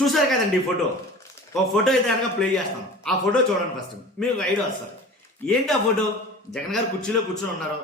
చూసారు కదండి ఈ ఫోటో. ఒక ఫోటో అయితే కనుక ప్లే చేస్తాం. ఆ ఫోటో చూడండి ఫస్ట్, మీకు ఐడియా వస్తుంది. ఏంటి ఆ ఫోటో? జగన్ గారు కుర్చీలో కూర్చొని ఉన్నారు.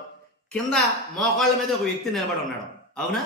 కింద మోకాళ్ళ మీద ఒక వ్యక్తి నిలబడి ఉన్నాడు. అవునా?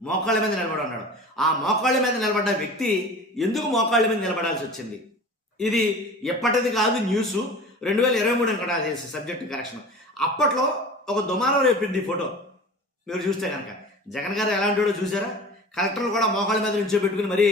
మోకాళ్ళ మీద నిలబడి ఉన్నాడు. ఆ మోకాళ్ళ మీద నిలబడ్డ వ్యక్తి ఎందుకు మోకాళ్ళ మీద నిలబడాల్సి వచ్చింది? ఇది ఎప్పటిది కాదు, న్యూస్ 2023 అనుకుంటా చేసి సబ్జెక్ట్ కరెక్షన్. అప్పట్లో ఒక దుమారం రేపింది ఈ ఫోటో. మీరు చూస్తే కనుక జగన్ గారు ఎలా ఉంటాడో చూసారా? కలెక్టర్లు కూడా మోకాళ్ళ మీద నుంచోబెట్టుకుని మరీ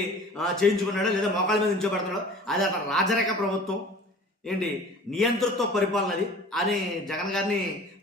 చేయించుకున్నాడో లేదా మోకాళ్ళ మీద నుంచోబెడతాడో, అది అక్కడ రాజరేఖ ప్రభుత్వం ఏంటి నియంతృత్వ పరిపాలనది అని జగన్ గారిని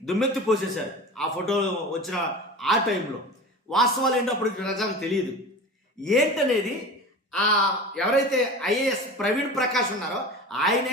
దుమ్మెత్తి పోసేశారు ఆ ఫోటో వచ్చిన ఆ టైంలో. వాస్తవాలు ఏంటో అప్పుడు ప్రజలకు తెలియదు. ఏంటనేది ఎవరైతే ఐఏఎస్ ప్రవీణ్ ప్రకాష్ ఉన్నారో ఆయన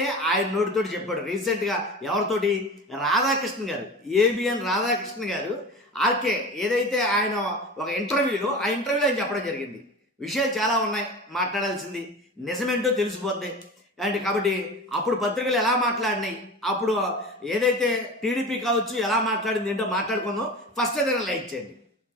నోటితోటి చెప్పాడు రీసెంట్గా. ఎవరితోటి? రాధాకృష్ణ గారు, ఏబిఎన్ రాధాకృష్ణ గారు ఆర్కే ఏదైతే ఆయన ఒక ఇంటర్వ్యూలో ఆయన చెప్పడం జరిగింది. విషయాలు చాలా ఉన్నాయి మాట్లాడాల్సింది, నిజమేంటో తెలిసిపోద్ది అండ్ కాబట్టి అప్పుడు పత్రికలు ఎలా మాట్లాడినాయి, అప్పుడు ఏదైతే టీడీపీ కావచ్చు ఎలా మాట్లాడింది ఏంటో మాట్లాడుకుందాం. ఫస్ట్ ఏదైనా లైక్ చేయండి.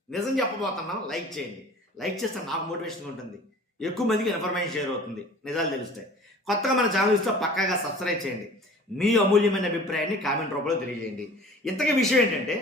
నిజం చెప్పబోతున్నాం, లైక్ చేయండి. లైక్ చేస్తే నాకు మోటివేషన్గా ఉంటుంది, ఎక్కువ మందికి ఇన్ఫర్మేషన్ షేర్ అవుతుంది, నిజాలు తెలుస్తాయి. కొత్తగా మన ఛానల్ ఇస్తే పక్కాగా సబ్స్క్రైబ్ చేయండి. మీ అమూల్యమైన అభిప్రాయాన్ని కామెంట్ రూపంలో తెలియజేయండి. ఇంతకీ విషయం ఏంటంటే,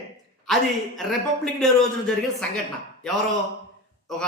అది రిపబ్లిక్ డే రోజున జరిగిన సంఘటన. ఎవరో ఒక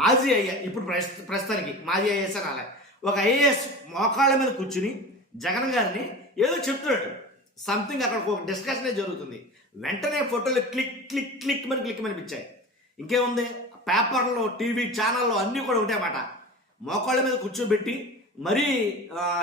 మాజీ ఇప్పుడు ప్రస్తుతానికి మాజీ ఐఏఎస్ అని అలా ఒక ఐఏఎస్ మోకాళ్ళ మీద కూర్చుని జగన్ గారిని ఏదో చెప్తున్నాడు. సంథింగ్ అక్కడ ఒక డిస్కషనే జరుగుతుంది. వెంటనే ఫోటోలు క్లిక్ అనిపించాయి. ఇంకేముంది, పేపర్లో టీవీ ఛానల్లో అన్నీ కూడా ఒకటే మాట. మోకాళ్ళ మీద కూర్చోబెట్టి మరీ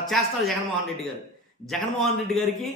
చేస్తారు జగన్మోహన్ రెడ్డి గారు. జగన్మోహన్ రెడ్డి గారికి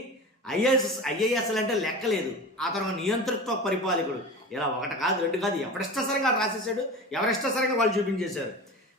ఐఏఎస్లు అంటే లెక్కలేదు. అతను నియంతృత్వ పరిపాలకుడు. ఇలా ఒకటి కాదు, రెండు కాదు, ఎవరిష్టసరంగా రాసేసాడు, ఎవరిష్టసరంగా వాళ్ళు చూపించేశారు.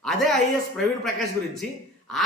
అదే ఐఏఎస్ ప్రవీణ్ ప్రకాష్ గురించి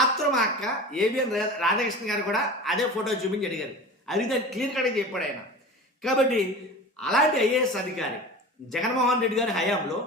ఆత్రం అక్క ఏబిఎన్ రాధాకృష్ణ గారు కూడా అదే ఫోటో చూపించి అడిగారు. అడిగితే క్లియర్ కట్గా చెప్పాడు ఆయన. కాబట్టి అలాంటి ఐఏఎస్ అధికారి జగన్మోహన్ రెడ్డి గారి హయాంలో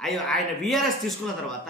ఆయన విఆర్ఎస్ తీసుకున్న తర్వాత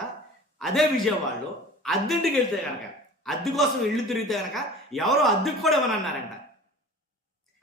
అదే విజయవాడలో అద్దెంటికి వెళ్తే కనుక, అద్దె కోసం ఇళ్ళు తిరిగితే కనుక ఎవరో అద్దెకు కూడా ఇవ్వనన్నారంట.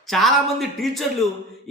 చాలామంది టీచర్లు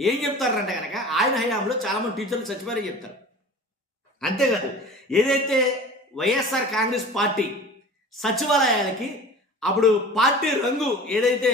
ఏం చెప్తారంటే కనుక ఆయన హయాంలో చాలామంది టీచర్లు చచ్చిపోయారని చెప్తారు. అంతేకాదు, ఏదైతే వైఎస్ఆర్ కాంగ్రెస్ పార్టీ సచివాలయాలకి అప్పుడు పార్టీ రంగు ఏదైతే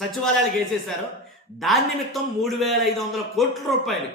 సచివాలయాలకు వేసేసారో దాని నిమిత్తం 3,500 కోట్ల రూపాయలు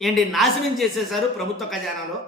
ఏంటి నాశనం చేసేశారు ప్రభుత్వ ఖజానాలో.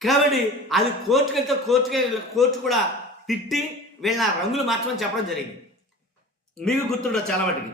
కాబట్టి అది కోర్టుకైతే కోర్టు కూడా తిట్టి వీళ్ళ రంగులు మార్చమని చెప్పడం జరిగింది. మీకు గుర్తుండదు చాలా వాటికి,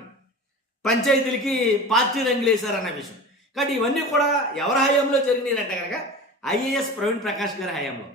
పంచాయతీలకి పార్టీ రంగులు వేశారన్న విషయం. కాబట్టి ఇవన్నీ కూడా ఎవరి హయాంలో జరిగినాయంటే కనుక ఐఏఎస్ ప్రవీణ్ ప్రకాష్ గారి హయాంలో.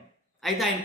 అయితే ఆయన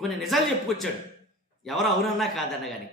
కొన్ని నిజాలు చెప్పుకొచ్చాడు, ఎవరు అవునన్నా కాదన్నా కానీ.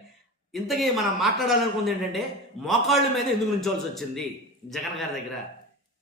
ఇంతకీ మనం మాట్లాడాలనుకుంది ఏంటంటే, మోకాళ్ళ మీద ఎందుకు నుంచోవాల్సి వచ్చింది జగన్ గారి దగ్గర?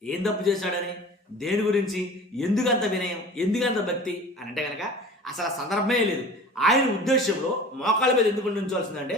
ఏం తప్పు చేశాడని, దేని గురించి, ఎందుకంత వినయం, ఎందుకంత భక్తి అని అంటే కనుక అసలు సందర్భమే లేదు. ఆయన ఉద్దేశంలో మోకాళ్ళ మీద ఎందుకు నుంచోవాల్సిందంటే,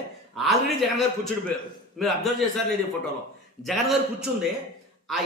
ఆల్రెడీ జగన్ గారు కూర్చుండిపోయారు. మీరు అబ్జర్వ్ చేశారు లేదు ఈ ఫోటోలో? జగన్ గారు కూర్చుందే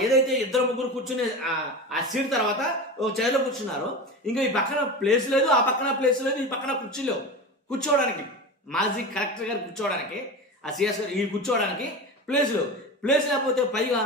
ఏదైతే ఇద్దరు ముగ్గురు కూర్చునే ఆ సీట్ తర్వాత ఒక చైర్లో కూర్చున్నారో, ఇంకా ఈ పక్కన ప్లేస్ లేదు, ఆ పక్కన ప్లేస్ లేదు, ఈ పక్కన కుర్చీలో కూర్చోవడానికి మాజీ కలెక్టర్ గారు కూర్చోవడానికి, ఆ సిఎస్ గారు ఈ కూర్చోవడానికి ప్లేస్ లేకపోతే పైగా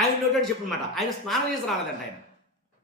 ఆయన నోటని చెప్పనమాట. ఆయన స్నానం చేసి రాలేదంట ఆయన,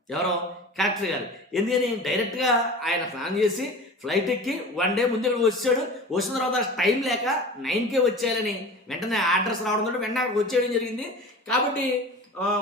ఎవరో కలెక్టర్ గారు. ఎందుకని డైరెక్ట్గా ఆయన స్నానం చేసి ఫ్లైట్ ఎక్కి 1 డే ముందు ఇక్కడ వచ్చాడు. వచ్చిన తర్వాత టైం లేక 9కే వచ్చేయాలని వెంటనే అడ్రస్ రావడంతో వెంటనే అక్కడికి వచ్చేయడం జరిగింది. కాబట్టి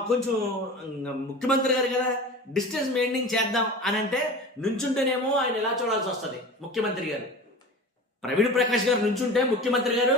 కొంచెం ముఖ్యమంత్రి గారు కదా, డిస్టెన్స్ మెయింటైన్ చేద్దాం అని అంటే నుంచుంటేనేమో ఆయన ఎలా చూడాల్సి వస్తుంది. ముఖ్యమంత్రి గారు ప్రవీణ్ ప్రకాష్ గారు నుంచుంటే ముఖ్యమంత్రి గారు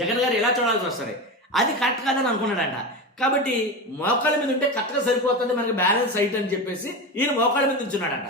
జగన్ గారు ఎలా చూడాల్సి వస్తుంది. అది కరెక్ట్ కాదని అనుకున్నాడంట. కాబట్టి మోకాళ్ళ మీద ఉంటే కరెక్ట్గా సరిపోతుంది మనకి బ్యాలెన్స్ హైట్ అని చెప్పేసి ఈయన మోకాళ్ళ మీద నుంచున్నాడంట.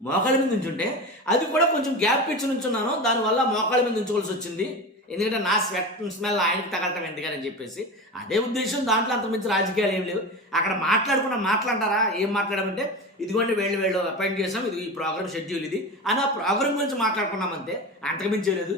మోకాళ్ళ మీద నుంచుంటే అది కూడా కొంచెం గ్యాప్ ఇచ్చి నుంచున్నాను, దానివల్ల మోకాళ్ళ మీద ఉంచుకోవాల్సి వచ్చింది. ఎందుకంటే నా స్వెట్ స్మెల్ ఆయనకి తగలటం ఎందుకని చెప్పేసి అదే ఉద్దేశం. దాంట్లో అంతకుమించి రాజకీయాలు ఏం లేవు. అక్కడ మాట్లాడతారా? ఏం మాట్లాడమంటే, ఇదిగోండి వీళ్ళు అపాయింట్ చేసాం, ఇది ఈ ప్రోగ్రామ్ షెడ్యూల్ ఇది అని ఆ ప్రోగ్రామ్ గురించి మాట్లాడుకున్నామంతే, అంతకుమించి లేదు.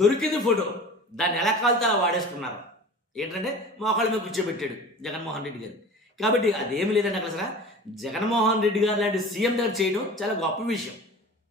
దొరికింది ఫోటో, దాన్ని ఎలా కాలితే అలా వాడేసుకున్నారు. ఏంటంటే మోకాళ్ళ మీద కూర్చోబెట్టాడు జగన్మోహన్ రెడ్డి గారు. కాబట్టి అదేమి లేదండి. అసలు జగన్మోహన్ రెడ్డి గారు లాంటి సీఎం దగ్గర చేయడం చాలా గొప్ప విషయం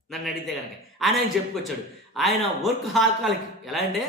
నన్ను అడిగితే కనుక. ఆయన చెప్పుకొచ్చాడు. ఆయన వర్క్ హాల్కాలకి ఎలా అంటే,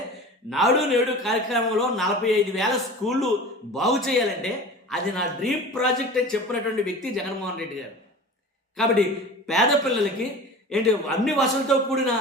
నాడు నేడు కార్యక్రమంలో 45,000 స్కూళ్ళు బాగు చేయాలంటే అది నా డ్రీమ్ ప్రాజెక్ట్ అని చెప్పినటువంటి వ్యక్తి జగన్మోహన్ రెడ్డి గారు. కాబట్టి పేద పిల్లలకి ఏంటి అన్ని వసతులతో కూడిన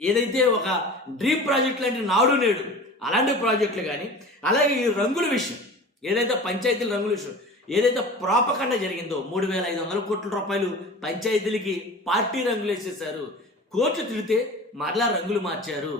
ఏదైతే ఒక డ్రీమ్ ప్రాజెక్ట్ లాంటి నాడు నేడు అలాంటి ప్రాజెక్టులు కానీ, అలాగే ఈ రంగుల విషయం ఏదైతే పంచాయతీల రంగుల విషయం ఏదైతే ప్రాపకండ జరిగిందో 3,500 కోట్ల రూపాయలు పంచాయతీలకి పార్టీ రంగులు వేసేసారు, కోర్టు తిడితే మరలా రంగులు మార్చారు,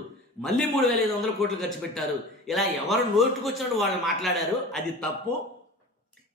మళ్ళీ 3,500 కోట్లు ఖర్చు పెట్టారు, ఇలా ఎవరు నోటుకు వచ్చినట్టు వాళ్ళు మాట్లాడారు, అది తప్పు,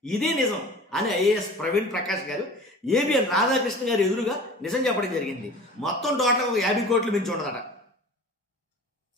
ఇదే నిజం అని ఐఏఎస్ ప్రవీణ్ ప్రకాష్ గారు ఏబిఎన్ రాధాకృష్ణ గారు ఎదురుగా నిజం చెప్పడం జరిగింది. మొత్తం టోటల్ 50 కోట్లు మించి ఉండదట.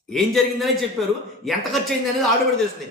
ఏం జరిగిందని చెప్పారు, ఎంత ఖర్చు అయింది అనేది ఆడబడి తెలుస్తుంది.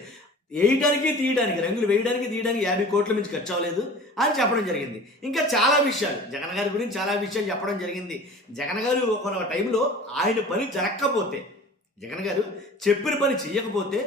వేయడానికి తీయడానికి, రంగులు వేయడానికి తీయడానికి 50 కోట్ల మించి ఖర్చు అవ్వలేదు అని చెప్పడం జరిగింది. ఇంకా చాలా విషయాలు జగన్ గారి గురించి చాలా విషయాలు చెప్పడం జరిగింది. జగన్ గారు ఒక టైంలో ఆయన పని జరగకపోతే, జగన్ గారు చెప్పిన పని చెయ్యకపోతే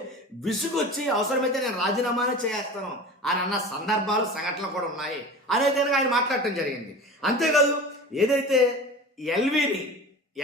విసుగొచ్చి అవసరమైతే నేను రాజీనామానే చేస్తాను అని అన్న సందర్భాలు సంఘటనలు కూడా ఉన్నాయి అనేది ఆయన మాట్లాడటం జరిగింది. అంతేకాదు ఏదైతే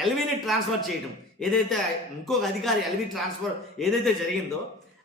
ఎల్వీని ట్రాన్స్ఫర్ చేయడం, ఏదైతే ఇంకొక అధికారి ఎల్వీ ట్రాన్స్ఫర్ ఏదైతే జరిగిందో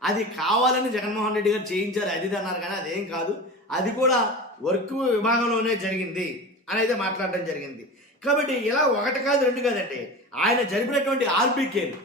అది కావాలని జగన్మోహన్ రెడ్డి గారు చేయించారు అది అన్నారు, కానీ అదేం కాదు, అది కూడా వర్క్ విభాగంలోనే జరిగింది అని అయితే మాట్లాడడం జరిగింది. కాబట్టి ఇలా ఒకటి కాదు రెండు కాదండి, ఆయన జరిపినటువంటి ఆర్బీకేలు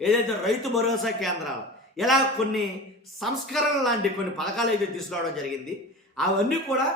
ఏదైతే రైతు భరోసా కేంద్రాలు, ఇలా కొన్ని సంస్కరణలు లాంటి కొన్ని పథకాలు అయితే తీసుకురావడం జరిగింది. అవన్నీ కూడా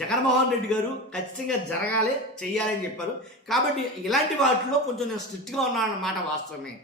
జగన్మోహన్ రెడ్డి గారు ఖచ్చితంగా జరగాలి, చెయ్యాలని చెప్పారు. కాబట్టి ఇలాంటి వాటిలో కొంచెం నేను స్ట్రిక్ట్గా ఉన్నాను అన్నమాట. వాస్తవమే,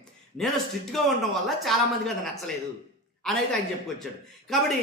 నేను స్ట్రిక్ట్గా ఉండడం వల్ల చాలామందికి అది నచ్చలేదు అని అయితే ఆయన చెప్పుకొచ్చాడు. కాబట్టి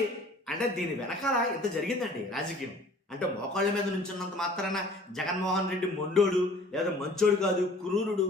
అంటే దీని వెనకాల ఎంత జరిగిందండి రాజకీయం. అంటే మోకాళ్ళ మీద నుంచున్నంత మాత్రాన జగన్మోహన్ రెడ్డి మొండోడు లేదా మంచోడు కాదు, క్రూరుడు,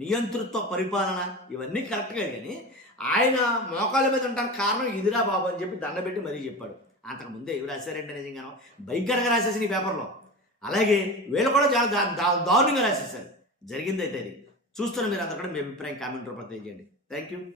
నియంతృత్వ పరిపాలన ఇవన్నీ కరెక్ట్ కాదు, కానీ ఆయన మోకాళ్ళ మీద ఉండడానికి కారణం ఇదిరా బాబు అని చెప్పి దండబెట్టి మరీ చెప్పాడు. అంతకుముందే ఏవి రాశారంటే నిజంగానో భయంకరంగా రాసేసిన ఈ పేపర్లో. అలాగే వీళ్ళు కూడా చాలా దారుణంగా రాసేసారు. జరిగిందైతే అది చూస్తున్న మీరు అంతా కూడా మీ అభిప్రాయం కామెంట్ రూపంలో తెలియజేయండి. Thank you.